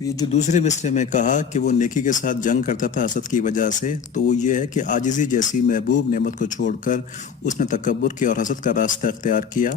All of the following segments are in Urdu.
یہ جو دوسرے مصرے میں کہا کہ وہ نیکی کے ساتھ جنگ کرتا تھا حسد کی وجہ سے، تو وہ یہ ہے کہ عاجزی جیسی محبوب نعمت کو چھوڑ کر اس نے تکبر کیا اور حسد کا راستہ اختیار کیا.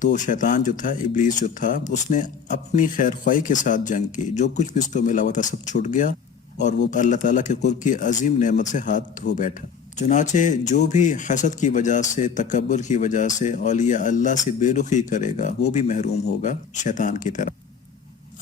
تو شیطان جو تھا، ابلیس جو تھا، اس نے اپنی خیر خواہی کے ساتھ جنگ کی. جو کچھ بھی اس کو ملا ہوا تھا سب چھوٹ گیا اور وہ اللہ تعالیٰ کے قرب کی عظیم نعمت سے ہاتھ دھو بیٹھا. چنانچہ جو بھی حسد کی وجہ سے، تکبر کی وجہ سے اولیاء اللہ سے بے رخی کرے گا، وہ بھی محروم ہوگا شیطان کی طرح.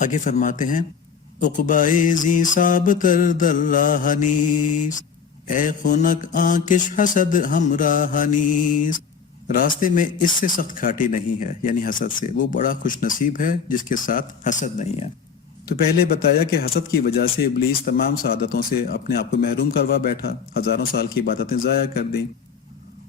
آگے فرماتے ہیں، عقبائے زی صاب تر در راہنیس، اے خنک آنکش حسد ہمراہنیس. راستے میں اس سے سخت کھاٹی نہیں ہے، یعنی حسد سے. وہ بڑا خوش نصیب ہے جس کے ساتھ حسد نہیں ہے. تو پہلے بتایا کہ حسد کی وجہ سے ابلیس تمام سعادتوں سے اپنے آپ کو محروم کروا بیٹھا، ہزاروں سال کی عبادتیں ضائع کر دیں.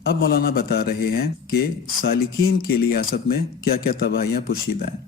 اب مولانا بتا رہے ہیں کہ سالکین کے لیے حسد میں کیا کیا تباہیاں پوشیدہ ہیں.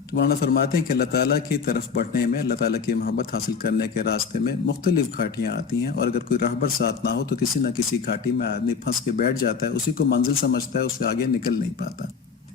تو مولانا فرماتے ہیں کہ اللہ تعالیٰ کی طرف بڑھنے میں، اللہ تعالیٰ کی محبت حاصل کرنے کے راستے میں مختلف گھاٹیاں آتی ہیں، اور اگر کوئی راہبر ساتھ نہ ہو تو کسی نہ کسی گھاٹی میں آدمی پھنس کے بیٹھ جاتا ہے، اسی کو منزل سمجھتا ہے، اس سے آگے نکل نہیں پاتا.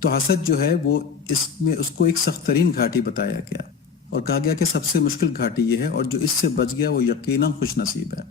تو حسد جو ہے وہ اس میں اس کو ایک سخت ترین گھاٹی بتایا گیا اور کہا گیا کہ سب سے مشکل گھاٹی یہ ہے، اور جو اس سے بچ گیا وہ یقیناً خوش نصیب ہے.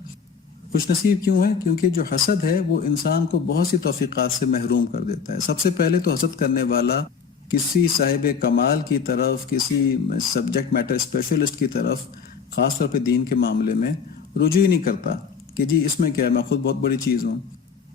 خوش نصیب کیوں ہے؟ کیونکہ جو حسد ہے وہ انسان کو بہت سی توفیقات سے محروم کر دیتا ہے. سب سے پہلے تو حسد کرنے والا کسی صاحب کمال کی طرف، کسی سبجیکٹ میٹر اسپیشلسٹ کی طرف، خاص طور پہ دین کے معاملے میں رجوع ہی نہیں کرتا کہ جی اس میں کیا ہے، میں خود بہت بڑی چیز ہوں.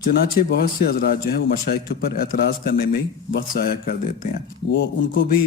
چنانچہ بہت سے حضرات جو ہیں وہ مشائخ کے اوپر اعتراض کرنے میں ہی وقت ضائع کر دیتے ہیں. وہ ان کو بھی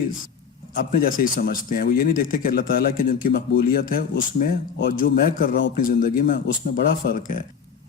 اپنے جیسے ہی سمجھتے ہیں. وہ یہ نہیں دیکھتے کہ اللہ تعالیٰ کی جن کی مقبولیت ہے اس میں اور جو میں کر رہا ہوں اپنی زندگی میں اس میں بڑا فرق ہے.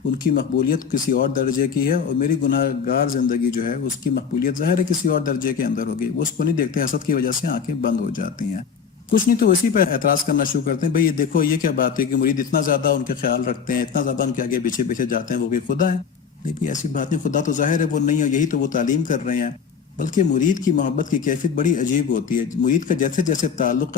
ان کی مقبولیت کسی اور درجے کی ہے اور میری گناہ گار زندگی جو ہے اس کی مقبولیت ظاہر ہے کسی اور درجے کے اندر ہوگی. وہ اس کو نہیں دیکھتے. حسد کی وجہ سے آنکھیں بند ہو جاتی ہیں. کچھ نہیں تو اسی پہ اعتراض کرنا شروع کرتے ہیں، بھئی یہ دیکھو یہ کیا بات ہے کہ مرید اتنا زیادہ ان کے خیال رکھتے ہیں، اتنا زیادہ ان کے آگے پیچھے پیچھے جاتے ہیں، وہ بھی خدا ہے. نہیں بھی ایسی بات نہیں، خدا تو ظاہر ہے وہ نہیں ہے، یہی تو وہ تعلیم کر رہے ہیں. بلکہ مرید کی محبت کی کیفیت بڑی عجیب ہوتی ہے. مرید کا جیسے جیسے تعلق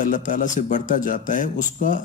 اللہ تعالیٰ سے بڑھتا جاتا ہے، اس کا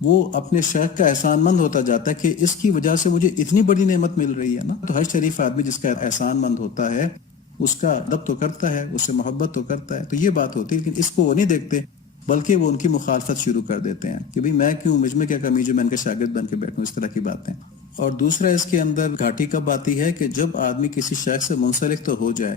وہ اپنے شیخ کا احسان مند ہوتا جاتا ہے کہ اس کی وجہ سے مجھے اتنی بڑی نعمت مل رہی ہے نا. تو ہر شریف آدمی جس کا احسان مند ہوتا ہے اس کا ادب تو کرتا ہے، اس سے محبت تو کرتا ہے. تو یہ بات ہوتی ہے، لیکن اس کو وہ نہیں دیکھتے، بلکہ وہ ان کی مخالفت شروع کر دیتے ہیں کہ بھئی میں کیوں، مجھ میں کیا کمی جو میں ان کے شاگرد بن کے بیٹھوں، اس طرح کی باتیں. اور دوسرا اس کے اندر گھاٹی کب آتی ہے کہ جب آدمی کسی شیخ سے منسلک تو ہو جائے،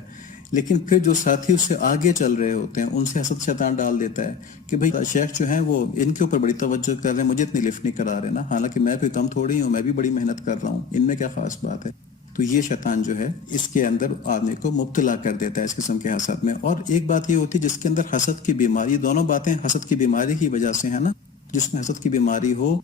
لیکن پھر جو ساتھی اس سے آگے چل رہے ہوتے ہیں ان سے حسد شیطان ڈال دیتا ہے کہ بھئی شیخ جو ہیں وہ ان کے اوپر بڑی توجہ کر رہے ہیں، مجھے اتنی لفٹ نہیں کرا رہے نا، حالانکہ میں کوئی کم تھوڑی ہوں، میں بھی بڑی محنت کر رہا ہوں، ان میں کیا خاص بات ہے. تو یہ شیطان جو ہے اس کے اندر آدمی کو مبتلا کر دیتا ہے اس قسم کے حسد میں. اور ایک بات یہ ہوتی ہے جس کے اندر حسد کی بیماری، دونوں باتیں حسد کی بیماری کی وجہ سے ہیں نا. جس میں حسد کی بیماری ہو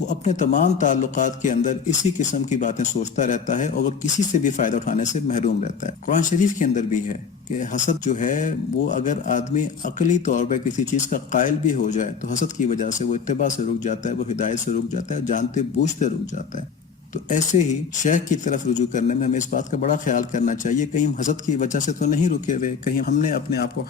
وہ اپنے تمام تعلقات کے اندر اسی قسم کی باتیں سوچتا رہتا ہے اور وہ کسی سے بھی فائدہ اٹھانے سے محروم رہتا ہے. قرآن شریف کے اندر بھی ہے کہ حسد جو ہے وہ اگر آدمی عقلی طور پہ کسی چیز کا قائل بھی ہو جائے تو حسد کی وجہ سے وہ اتباع سے رک جاتا ہے، وہ ہدایت سے رک جاتا ہے، جانتے بوجھتے رک جاتا ہے. تو ایسے ہی شیخ کی طرف رجوع کرنے میں ہمیں اس بات کا بڑا خیال کرنا چاہیے، کہیں ہم حسد کی وجہ سے تو نہیں رکے ہوئے، کہیں ہم نے اپنے آپ کو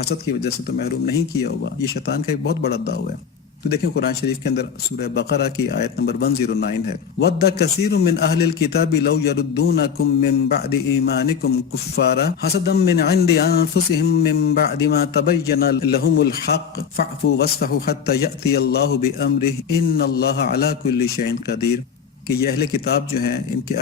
حسد کی وجہ سے تو محروم نہیں کیا ہوا. یہ شیطان کا ایک بہت بڑا داؤ ہے. تو دیکھیں قرآن شریف کے اندر سورہ بقرہ کی آیت نمبر 109 ہے، وَدَّ كَثِيرٌ مِّنْ أَهْلِ الْكِتَابِ لَوْ يَرُدُّونَكُم مِّن بَعْدِ إِيمَانِكُمْ كُفَّارًا حَسَدًا مِّنْ عِندِ أَنفُسِهِم مِّن بَعْدِ مَا تَبَيَّنَ لَهُمُ الْحَقُّ فَاعْفُوا وَاصْفَحُوا حَتَّى يَأْتِيَ اللَّهُ بِأَمْرِهِ إِنَّ اللَّهَ عَلَىٰ كُلِّ شَيْءٍ قَدِيرٌ. کہ یہ اہل کتاب جو ہیں ان کے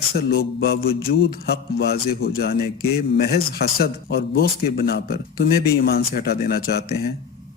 اکثر لوگ باوجود حق واضح ہو جانے کے محض حسد اور بغض کے بنا پر تمہیں بھی ایمان سے ہٹا دینا چاہتے ہیں.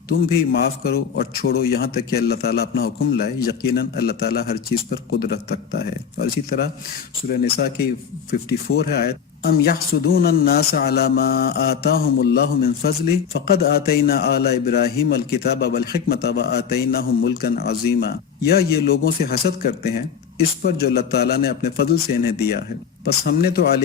تم بھی معاف کرو اور چھوڑو یہاں تک کہ اللہ تعالیٰ اپنا حکم لائے، یقیناً اللہ تعالیٰ ہر چیز پر قدرت رکھتا ہے. اور اسی طرح سورہ نساء کی 54 ہے آیت، ام یحسدون الناس علی ما آتاہم اللہ من فضلہ فقد آتینا آل ابراہیم الکتاب والحکمت وآتیناہم ملکا عظیما. یا یہ لوگوں سے حسد کرتے ہیں اس پر جو اللہ تعالیٰ نے اپنے فضل سے انہیں دیا ہے، بس ہم نے تو آل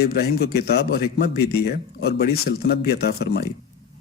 ابراہیم کو کتاب اور حکمت بھی دی ہے اور بڑی سلطنت بھی عطا فرمائی.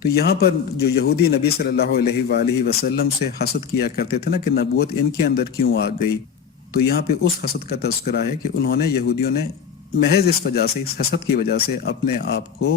تو یہاں پر جو یہودی نبی صلی اللہ علیہ وآلہ وسلم سے حسد کیا کرتے تھے نا کہ نبوت ان کے اندر کیوں آ گئی، تو یہاں پہ اس حسد کا تذکرہ ہے کہ انہوں نے، یہودیوں نے محض اس وجہ سے، اس حسد کی وجہ سے اپنے آپ کو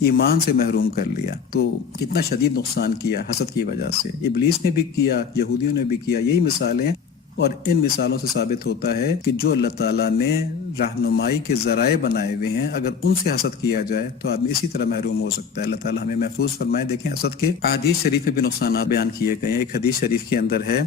ایمان سے محروم کر لیا. تو کتنا شدید نقصان کیا حسد کی وجہ سے. ابلیس نے بھی کیا، یہودیوں نے بھی کیا. یہی مثالیں، اور ان مثالوں سے ثابت ہوتا ہے کہ جو اللہ تعالیٰ نے رہنمائی کے ذرائع بنائے ہوئے ہیں اگر ان سے حسد کیا جائے تو آدمی اسی طرح محروم ہو سکتا ہے. اللہ تعالیٰ ہمیں محفوظ فرمائے. دیکھیں حسد کے حدیث شریف میں بھی نقصانات بیان کیے گئے ہیں. ایک حدیث شریف کے اندر ہے،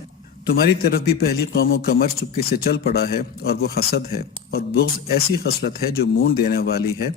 تمہاری طرف بھی پہلی قوموں کا مرض چپکے سے چل پڑا ہے، اور وہ حسد ہے، اور بغض ایسی خصلت ہے جو مون دینے والی ہے۔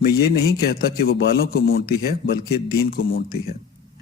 میں یہ نہیں کہتا کہ وہ بالوں کو مونتی ہے، بلکہ دین کو مونتی ہے۔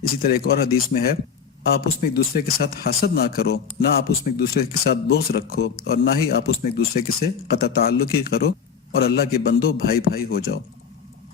اسی طرح ایک اور حدیث میں ہے، آپس میں ایک دوسرے کے ساتھ حسد نہ کرو، نہ آپس میں ایک دوسرے کے ساتھ بغض رکھو، اور نہ ہی آپس میں ایک دوسرے کے سے قطع تعلق ہی کرو، اور اللہ کے بندو بھائی بھائی ہو جاؤ۔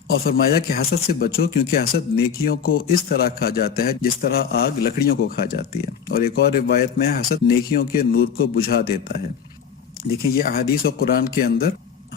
اور فرمایا کہ حسد سے بچو، کیونکہ حسد نیکیوں کو اس طرح کھا جاتا ہے جس طرح آگ لکڑیوں کو کھا جاتی ہے، اور ایک اور روایت میں حسد نیکیوں کے نور کو بجھا دیتا ہے۔ دیکھیں، یہ احادیث اور قرآن کے اندر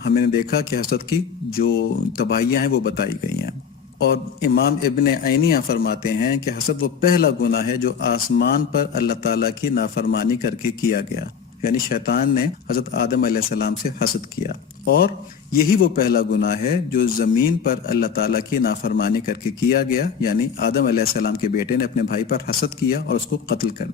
ہم نے دیکھا کہ حسد کی جو تباہیاں ہیں وہ بتائی گئی ہیں، اور امام ابن عینیہ فرماتے ہیں کہ حسد وہ پہلا گناہ ہے جو آسمان پر اللہ تعالیٰ کی نافرمانی کر کے کیا گیا، یعنی شیطان نے حضرت آدم علیہ السلام سے حسد کیا، اور یہی وہ پہلا گناہ ہے جو زمین پر اللہ تعالیٰ کی نافرمانی کر کے کیا گیا، یعنی آدم علیہ السلام کے بیٹے نے اپنے بھائی پر حسد کیا اور اس کو قتل کر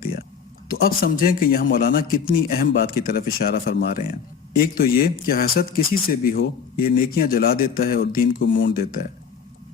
دیا۔ تو اب سمجھیں کہ یہاں مولانا کتنی اہم بات کی طرف اشارہ فرما رہے ہیں۔ ایک تو یہ کہ حسد کسی سے بھی ہو، یہ نیکیاں جلا دیتا ہے اور دین کو مونڈ دیتا ہے،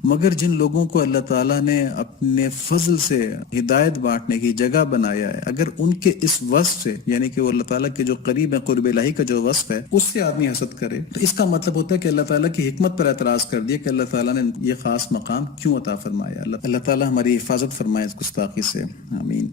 مگر جن لوگوں کو اللہ تعالیٰ نے اپنے فضل سے ہدایت بانٹنے کی جگہ بنایا ہے، اگر ان کے اس وصف سے، یعنی کہ وہ اللہ تعالیٰ کے جو قریب ہے، قرب الہی کا جو وصف ہے، اس سے آدمی حسد کرے، تو اس کا مطلب ہوتا ہے کہ اللہ تعالیٰ کی حکمت پر اعتراض کر دیا کہ اللہ تعالیٰ نے یہ خاص مقام کیوں عطا فرمایا۔ اللہ تعالیٰ ہماری حفاظت فرمائے اس گستاخی سے، آمین۔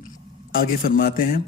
آگے فرماتے ہیں،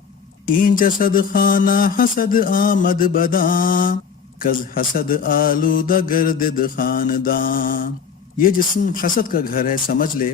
این جسد خانہ حسد آمد بداں، کز حسد آلودہ گردد خاندان۔ یہ جسم حسد کا گھر ہے، سمجھ لے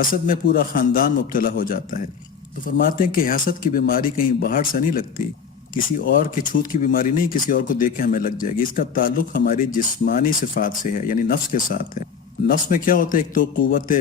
حسد میں پورا خاندان مبتلا ہو جاتا ہے۔ تو فرماتے ہیں کہ حسد کی بیماری کہیں باہر سے نہیں لگتی، کسی اور کے چھوت کی بیماری نہیں، کسی اور کو دیکھ کے ہمیں لگ جائے گی۔ اس کا تعلق ہماری جسمانی صفات سے ہے، یعنی نفس کے ساتھ ہے۔ نفس میں کیا ہوتا ہے؟ ایک تو قوت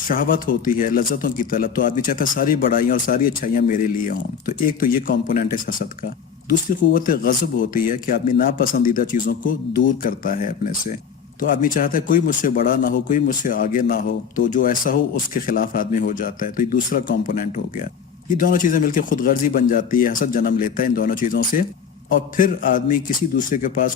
شہوت ہوتی ہے، لذتوں کی طلب، تو آدمی چاہتا ہے ساری بڑائیاں اور ساری اچھائیاں میرے لیے ہوں، تو ایک تو یہ کمپوننٹ ہے حسد کا۔ دوسری قوت غضب ہوتی ہے کہ آدمی ناپسندیدہ چیزوں کو دور کرتا ہے اپنے سے، تو آدمی چاہتا ہے کوئی مجھ سے بڑا نہ ہو، کوئی مجھ سے آگے نہ ہو، تو جو ایسا ہو اس کے خلاف آدمی ہو جاتا ہے، تو یہ دوسرا کمپوننٹ ہو گیا۔ یہ دونوں چیزیں مل کے خود غرضی بن جاتی ہے، حسد جنم لیتا ہے ان دونوں چیزوں سے، اور پھر آدمی کسی دوسرے کے پاس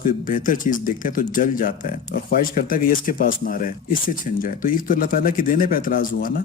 کوئی بہتر چیز دیکھتا ہے تو جل جاتا ہے اور خواہش کرتا ہے کہ یہ اس کے پاس نہ رہے، اس سے چھن جائے۔ تو ایک تو اللہ تعالیٰ کے دینے پہ اعتراض ہوا نا،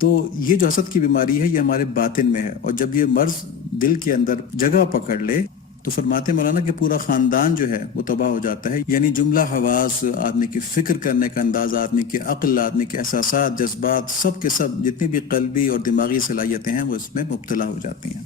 تو یہ جو حسد کی بیماری ہے یہ ہمارے باطن میں ہے، اور جب یہ مرض دل کے اندر جگہ پکڑ لے تو فرماتے مولانا کہ پورا خاندان جو ہے وہ تباہ ہو جاتا ہے، یعنی جملہ حواس، آدمی کی فکر کرنے کا انداز، آدمی کی عقل، آدمی کے احساسات، جذبات، سب کے سب جتنی بھی قلبی اور دماغی صلاحیتیں ہیں وہ اس میں مبتلا ہو جاتی ہیں۔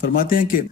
فرماتے ہیں کہ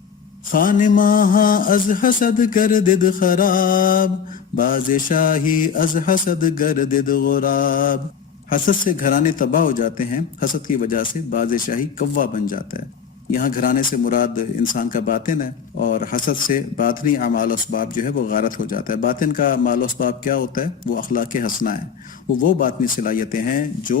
خانماہا از حسد گردد خراب، باز شاہی از حسد گردد غراب۔ حسد سے گھرانے تباہ ہو جاتے ہیں، حسد کی وجہ سے باز شاہی کوا بن جاتا ہے۔ یہاں گھرانے سے مراد انسان کا باطن ہے، اور حسد سے باطنی اعمال و اسباب جو ہے وہ غارت ہو جاتا ہے۔ باطن کا اعمال و اسباب کیا ہوتا ہے؟ وہ اخلاق حسنہ ہے، وہ باطنی صلاحیتیں ہیں جو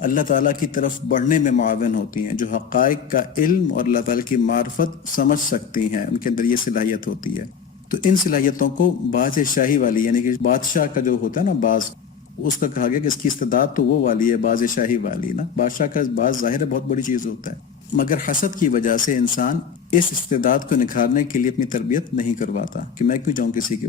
اللہ تعالیٰ کی طرف بڑھنے میں معاون ہوتی ہیں، جو حقائق کا علم اور اللہ تعالیٰ کی معرفت سمجھ سکتی ہیں، ان کے اندر یہ صلاحیت ہوتی ہے۔ تو ان صلاحیتوں کو باز شاہی والی، یعنی کہ بادشاہ کا جو ہوتا ہے نا باز، اس کا کہا گیا کہ اس کی استعداد تو وہ والی ہے، باز شاہی والی نا۔ بادشاہ کا باز ظاہر ہے بہت بڑی چیز ہوتا ہے، مگر حسد کی وجہ سے انسان اس استعداد کو نکھارنے کے لیے اپنی تربیت نہیں کرواتا کہ میں کیوں جاؤں کسی کے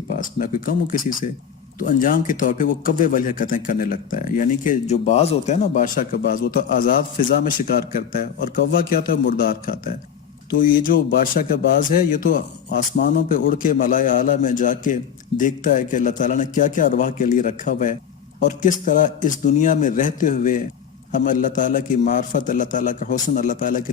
پاس، میں کوئی کم ہوں کسی سے، تو انجام کے طور پہ وہ کوے والی حرکتیں کرنے لگتا ہے۔ یعنی کہ جو باز ہوتا ہے نا، بادشاہ کا باز، وہ تو آزاد فضا میں شکار کرتا ہے، اور کوا کیا ہوتا ہے؟ مردار کھاتا ہے۔ تو یہ جو بادشاہ کا باز ہے یہ تو آسمانوں پہ اڑ کے ملائے اعلیٰ میں جا کے دیکھتا ہے کہ اللہ تعالیٰ نے کیا کیا ارواح کے لیے رکھا ہوا ہے، اور کس طرح اس دنیا میں رہتے ہوئے ہم اللہ تعالیٰ کی معرفت، اللہ تعالیٰ کا حسن، اللہ تعالیٰ کے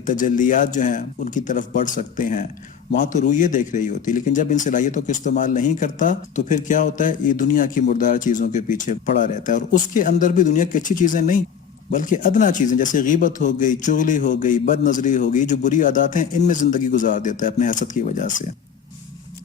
تجلیات جو ہیں ان کی طرف بڑھ سکتے ہیں۔ وہاں تو روح یہ دیکھ رہی ہوتی، لیکن جب ان صلاحیتوں کو استعمال نہیں کرتا تو پھر کیا ہوتا ہے؟ یہ دنیا کی مردار چیزوں کے پیچھے پڑا رہتا ہے، اور اس کے اندر بھی دنیا کی اچھی چیزیں نہیں بلکہ ادنا چیزیں، جیسے غیبت ہو گئی، چغلی ہو گئی، بد نظری ہو گئی، جو بری عادات ہیں ان میں زندگی گزار دیتا ہے اپنے حسد کی وجہ سے۔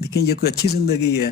لیکن یہ کوئی اچھی زندگی ہے؟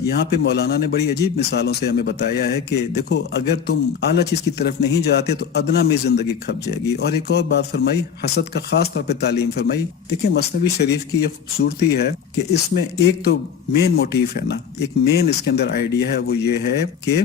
یہاں پہ مولانا نے بڑی عجیب مثالوں سے ہمیں بتایا ہے کہ دیکھو اگر تم اعلیٰ چیز کی طرف نہیں جاتے تو ادنا میں زندگی کھپ جائے گی۔ اور ایک اور بات فرمائی، حسد کا خاص طور پہ تعلیم فرمائی۔ دیکھیں مثنوی شریف کی یہ خوبصورتی ہے کہ اس میں ایک تو مین موٹیف ہے نا، ایک مین اس کے اندر آئیڈیا ہے، وہ یہ ہے کہ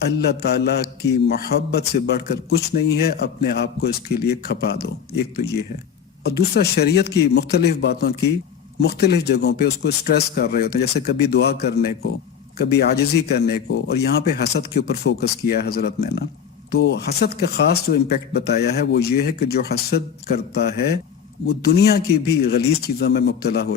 اللہ تعالیٰ کی محبت سے بڑھ کر کچھ نہیں ہے، اپنے آپ کو اس کے لیے کھپا دو، ایک تو یہ ہے۔ اور دوسرا، شریعت کی مختلف باتوں کی مختلف جگہوں پہ اس کو سٹریس کر رہے ہوتے ہیں، جیسے کبھی دعا کرنے کو، کبھی عاجزی کرنے کو، اور یہاں پہ حسد کے اوپر فوکس کیا ہے حضرت نے نا۔ تو حسد کا خاص جو امپیکٹ بتایا ہے وہ یہ ہے کہ جو حسد کرتا ہے وہ دنیا کی بھی غلیظ چیزوں میں مبتلا ہو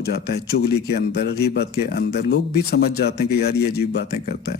جاتا ہے، چغلی کے اندر، غیبت کے اندر. لوگ بھی سمجھ جاتے ہیں کہ یار یہ عجیب باتیں کرتا ہے.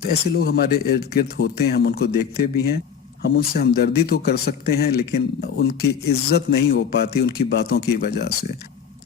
تو ایسے لوگ ہمارے ارد گرد ہوتے ہیں، ہم ان کو دیکھتے بھی ہیں، ہم ان سے ہمدردی تو کر سکتے ہیں لیکن ان کی عزت نہیں ہو پاتی ان کی باتوں کی وجہ سے.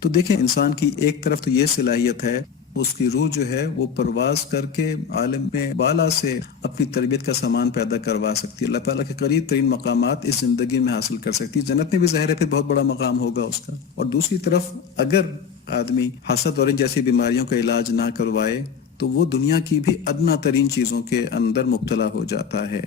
تو دیکھیں، انسان کی ایک طرف تو یہ صلاحیت ہے، اس کی روح جو ہے وہ پرواز کر کے عالم میں بالا سے اپنی تربیت کا سامان پیدا کروا سکتی ہے، اللہ تعالیٰ کے قریب ترین مقامات اس زندگی میں حاصل کر سکتی ہے. جنت میں بھی ظاہر ہے پھر بہت بڑا مقام ہوگا اس کا. اور دوسری طرف اگر آدمی حسد اور ان جیسی بیماریوں کا علاج نہ کروائے تو وہ دنیا کی بھی ادنا ترین چیزوں کے اندر مبتلا ہو جاتا ہے.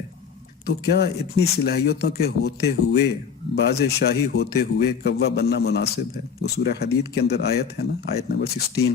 تو کیا اتنی صلاحیتوں کے ہوتے ہوئے، باز شاہی ہوتے ہوئے کوا بننا مناسب ہے؟ وہ سورہ حدید کے اندر آیت ہے نا، آیت نمبر 16،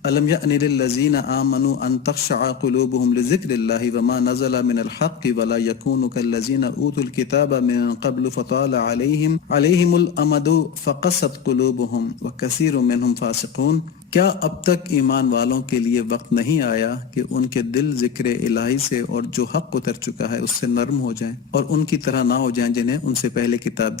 أَلَمْ يَأْنِ لِلَّذِينَ آمَنُوا أَن تَخْشَعَ قُلُوبُهُمْ لِذِكْرِ اللَّهِ وَمَا نَزَلَ مِنَ الْحَقِّ وَلَا يَكُونُوا كَالَّذِينَ أُوتُوا الْكِتَابَ مِن قَبْلُ فَطَالَ عَلَيْهِمُ الْأَمَدُ فَقَسَتْ قُلُوبُهُمْ وَكَثِيرٌ مِّنْهُمْ فَاسِقُونَ. کیا اب تک ایمان والوں کے لیے وقت نہیں آیا کہ ان کے دل ذکر الہی سے اور جو حق اتر چکا ہے اس سے نرم ہو جائیں اور ان کی طرح نہ ہو جائیں جنہیں ان سے پہلے کتاب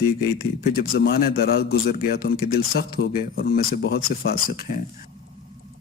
دی گئی تھی؟ پھر جب زمانہ دراز گزر گیا تو ان کے دل سخت ہو گئے اور ان میں سے بہت سے فاسق ہیں.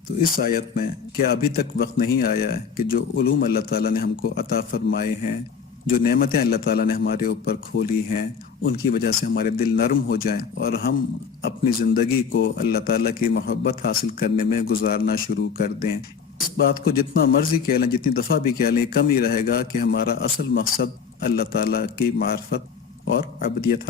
تو اس آیت میں کیا ابھی تک وقت نہیں آیا ہے کہ جو علوم اللہ تعالیٰ نے ہم کو عطا فرمائے ہیں، جو نعمتیں اللہ تعالیٰ نے ہمارے اوپر کھولی ہیں، ان کی وجہ سے ہمارے دل نرم ہو جائیں اور ہم اپنی زندگی کو اللہ تعالیٰ کی محبت حاصل کرنے میں گزارنا شروع کر دیں. اس بات کو جتنا مرضی کہہ لیں، جتنی دفعہ بھی کہہ لیں، کم ہی رہے گا کہ ہمارا اصل مقصد اللہ تعالیٰ کی معرفت اور عبدیت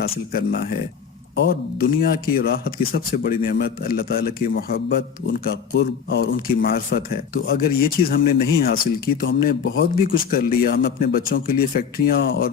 حاصل کرنا ہے. اور دنیا کی راحت کی سب سے بڑی نعمت اللہ تعالیٰ کی محبت، ان کا قرب اور ان کی معرفت ہے. تو اگر یہ چیز ہم نے نہیں حاصل کی تو ہم نے بہت بھی کچھ کر لیا. ہم اپنے بچوں کے لیے فیکٹریاں اور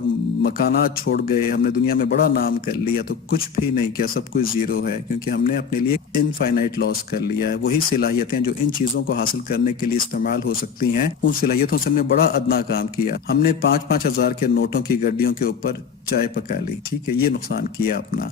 مکانات چھوڑ گئے، ہم نے دنیا میں بڑا نام کر لیا، تو کچھ بھی نہیں کیا، سب کچھ زیرو ہے، کیونکہ ہم نے اپنے لیے انفائنائٹ لاس کر لیا ہے. وہی صلاحیتیں جو ان چیزوں کو حاصل کرنے کے لیے استعمال ہو سکتی ہیں، ان صلاحیتوں سے ہم نے بڑا ادنا کام کیا. ہم نے 5-5 ہزار کے نوٹوں کی گڈیوں کے اوپر چائے پکا لی، ٹھیک ہے، یہ نقصان کیا اپنا.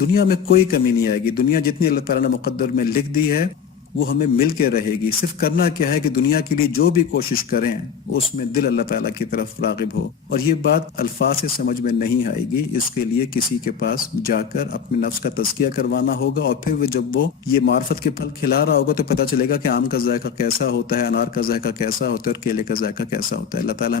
دنیا میں کوئی کمی نہیں آئے گی. دنیا جتنی اللہ تعالیٰ نے مقدر میں لکھ دی ہے وہ ہمیں مل کے رہے گی. صرف کرنا کیا ہے کہ دنیا کے لیے جو بھی کوشش کریں اس میں دل اللہ تعالیٰ کی طرف راغب ہو. اور یہ بات الفاظ سے سمجھ میں نہیں آئے گی، اس کے لیے کسی کے پاس جا کر اپنے نفس کا تزکیہ کروانا ہوگا، اور پھر جب وہ یہ معرفت کے پھل کھلا رہا ہوگا تو پتہ چلے گا کہ آم کا ذائقہ کیسا ہوتا ہے، انار کا ذائقہ کیسا ہوتا ہے، اور کیلے کا ذائقہ کیسا ہوتا ہے. اللہ تعالیٰ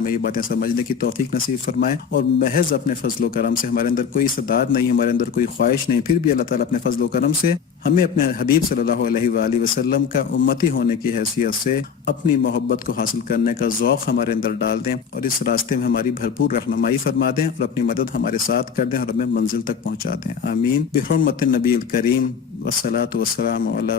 ہمیں یہ باتیں سمجھنے کی توفیق نصیب فرمائے، اور محض اپنے فضل و کرم سے، ہمارے اندر کوئی استعداد نہیں، ہمارے اندر کوئی خواہش نہیں، پھر بھی اللہ تعالیٰ اپنے فضل و کرم سے ہمیں اپنے حبیب صلی اللہ علیہ وآلہ وسلم کا امتی ہونے کی حیثیت سے اپنی محبت کو حاصل کرنے کا ذوق ہمارے اندر ڈال دیں، اور اس راستے میں ہماری بھرپور رہنمائی فرما دیں، اور اپنی مدد ہمارے ساتھ کر دیں، اور ہمیں منزل تک پہنچا دیں. آمین. بحرمت النبی الکریم والصلاة والسلام علی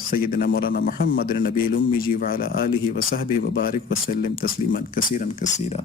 سیدنا مولانا محمد النبی الامی وعلی آلہ وصحبہ وبارک وسلم تسلیما کثیرا کثیرا.